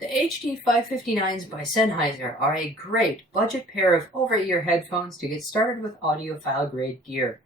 The HD559s by Sennheiser are a great budget pair of over-ear headphones to get started with audiophile-grade gear.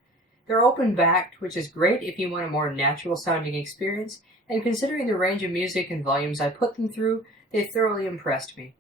They're open-backed, which is great if you want a more natural-sounding experience, and considering the range of music and volumes I put them through, they thoroughly impressed me.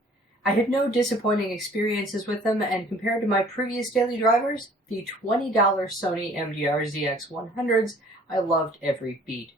I had no disappointing experiences with them, and compared to my previous daily drivers, the $20 Sony MDR ZX100s, I loved every beat.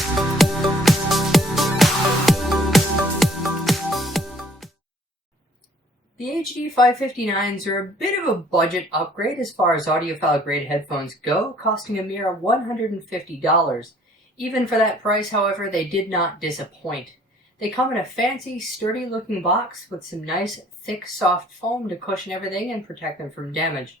The HD559s are a bit of a budget upgrade as far as audiophile-grade headphones go, costing a mere $150. Even for that price, however, they did not disappoint. They come in a fancy, sturdy-looking box with some nice, thick, soft foam to cushion everything and protect them from damage.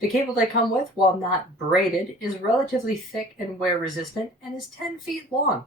The cable they come with, while not braided, is relatively thick and wear-resistant and is 10 feet long,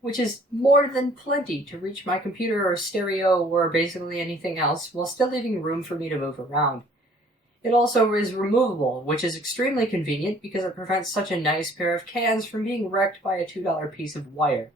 which is more than plenty to reach my computer or stereo or basically anything else while still leaving room for me to move around. It also is removable, which is extremely convenient because it prevents such a nice pair of cans from being wrecked by a $2 piece of wire.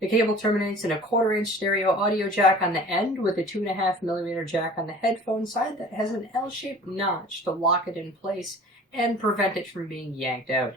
The cable terminates in a 1/4-inch stereo audio jack on the end with a 2.5mm jack on the headphone side that has an L-shaped notch to lock it in place and prevent it from being yanked out.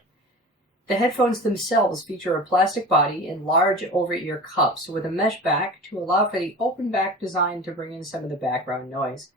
The headphones themselves feature a plastic body and large over-ear cups with a mesh back to allow for the open back design to bring in some of the background noise.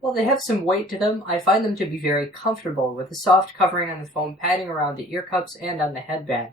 While they have some weight to them, I find them to be very comfortable with a soft covering on the foam padding around the ear cups and on the headband.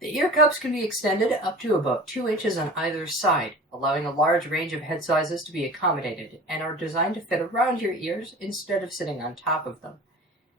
The ear cups can be extended up to about 2 inches on either side, allowing a large range of head sizes to be accommodated, and are designed to fit around your ears instead of sitting on top of them.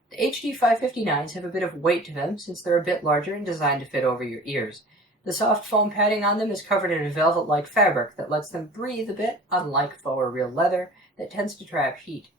The HD559s have a bit of weight to them since they're a bit larger and designed to fit over your ears. The soft foam padding on them is covered in a velvet-like fabric that lets them breathe a bit, unlike faux or real leather that tends to trap heat.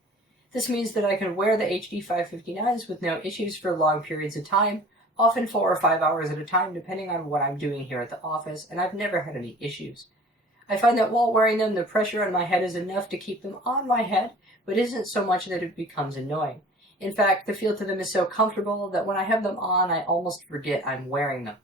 This means that I can wear the HD559s with no issues for long periods of time, often 4 or 5 hours at a time depending on what I'm doing here at the office, and I've never had any issues. I find that while wearing them, the pressure on my head is enough to keep them on my head, but isn't so much that it becomes annoying. In fact, the feel to them is so comfortable that when I have them on, I almost forget I'm wearing them.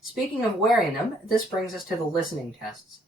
Speaking of wearing them, this brings us to the listening tests.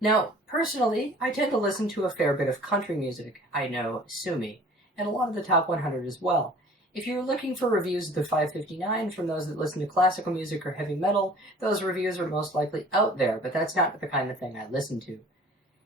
Now, personally, I tend to listen to a fair bit of country music. I know, sue me, and a lot of the top 100 as well. If you're looking for reviews of the 559 from those that listen to classical music or heavy metal, those reviews are most likely out there, but that's not the kind of thing I listen to.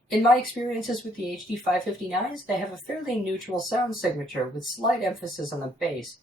In my experiences with the HD559s, they have a fairly neutral sound signature with slight emphasis on the bass.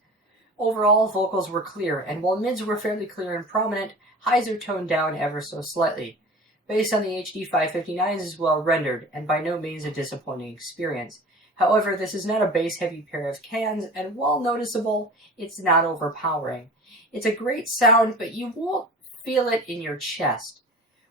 Overall, vocals were clear, and while mids were fairly clear and prominent, highs are toned down ever so slightly. Bass on the HD559s is well rendered, and by no means a disappointing experience. However, this is not a bass-heavy pair of cans, and while noticeable, it's not overpowering. It's a great sound, but you won't feel it in your chest.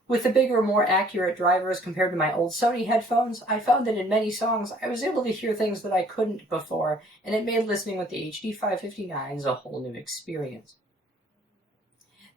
With the bigger, more accurate drivers compared to my old Sony headphones, I found that in many songs I was able to hear things that I couldn't before, and it made listening with the HD559s a whole new experience.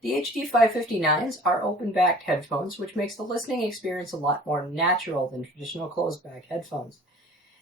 The HD559s are open-backed headphones, which makes the listening experience a lot more natural than traditional closed-back headphones.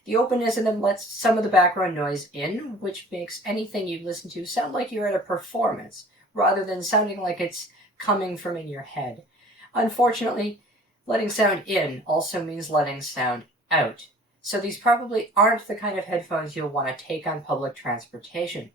The openness in them lets some of the background noise in, which makes anything you listen to sound like you're at a performance, rather than sounding like it's coming from in your head. Unfortunately, letting sound in also means letting sound out, so these probably aren't the kind of headphones you'll want to take on public transportation.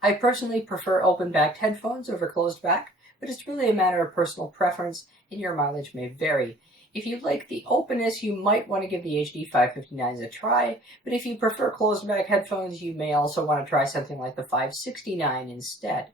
I personally prefer open-backed headphones over closed-back, but it's really a matter of personal preference, and your mileage may vary. If you like the openness, you might want to give the HD559s a try, but if you prefer closed-back headphones, you may also want to try something like the 569 instead.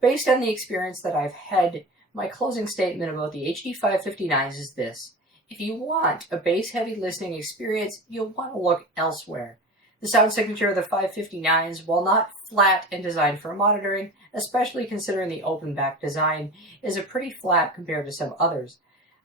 Based on the experience that I've had, my closing statement about the HD559s is this. If you want a bass-heavy listening experience, you'll want to look elsewhere. The sound signature of the 559s, while not flat and designed for monitoring, especially considering the open-back design, is a pretty flat compared to some others.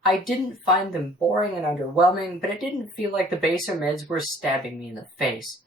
I didn't find them boring and underwhelming, but it didn't feel like the bass or mids were stabbing me in the face.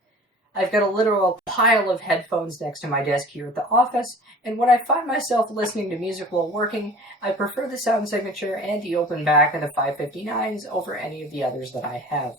I've got a literal pile of headphones next to my desk here at the office, and when I find myself listening to music while working, I prefer the sound signature and the open back of the 559s over any of the others that I have.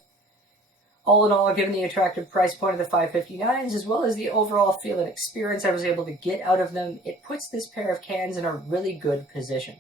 All in all, given the attractive price point of the 559s, as well as the overall feel and experience I was able to get out of them, it puts this pair of cans in a really good position.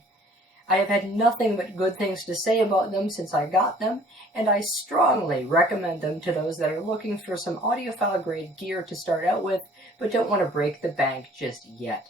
I have had nothing but good things to say about them since I got them, and I strongly recommend them to those that are looking for some audiophile grade gear to start out with, but don't want to break the bank just yet.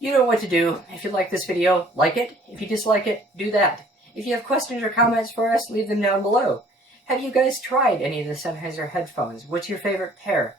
You know what to do. If you like this video, like it. If you dislike it, do that. If you have questions or comments for us, leave them down below. Have you guys tried any of the Sennheiser headphones? What's your favorite pair?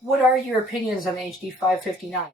What are your opinions on the HD 559?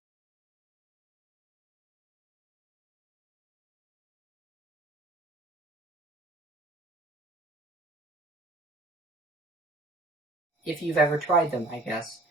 If you've ever tried them, I guess.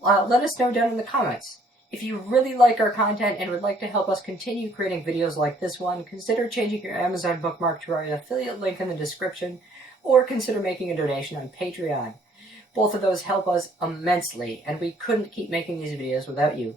Let us know down in the comments. If you really like our content and would like to help us continue creating videos like this one, consider changing your Amazon bookmark to our affiliate link in the description, or consider making a donation on Patreon. Both of those help us immensely, and we couldn't keep making these videos without you.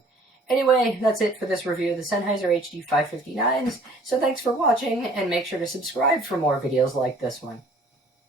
Anyway, that's it for this review of the Sennheiser HD 559s, so thanks for watching, and make sure to subscribe for more videos like this one.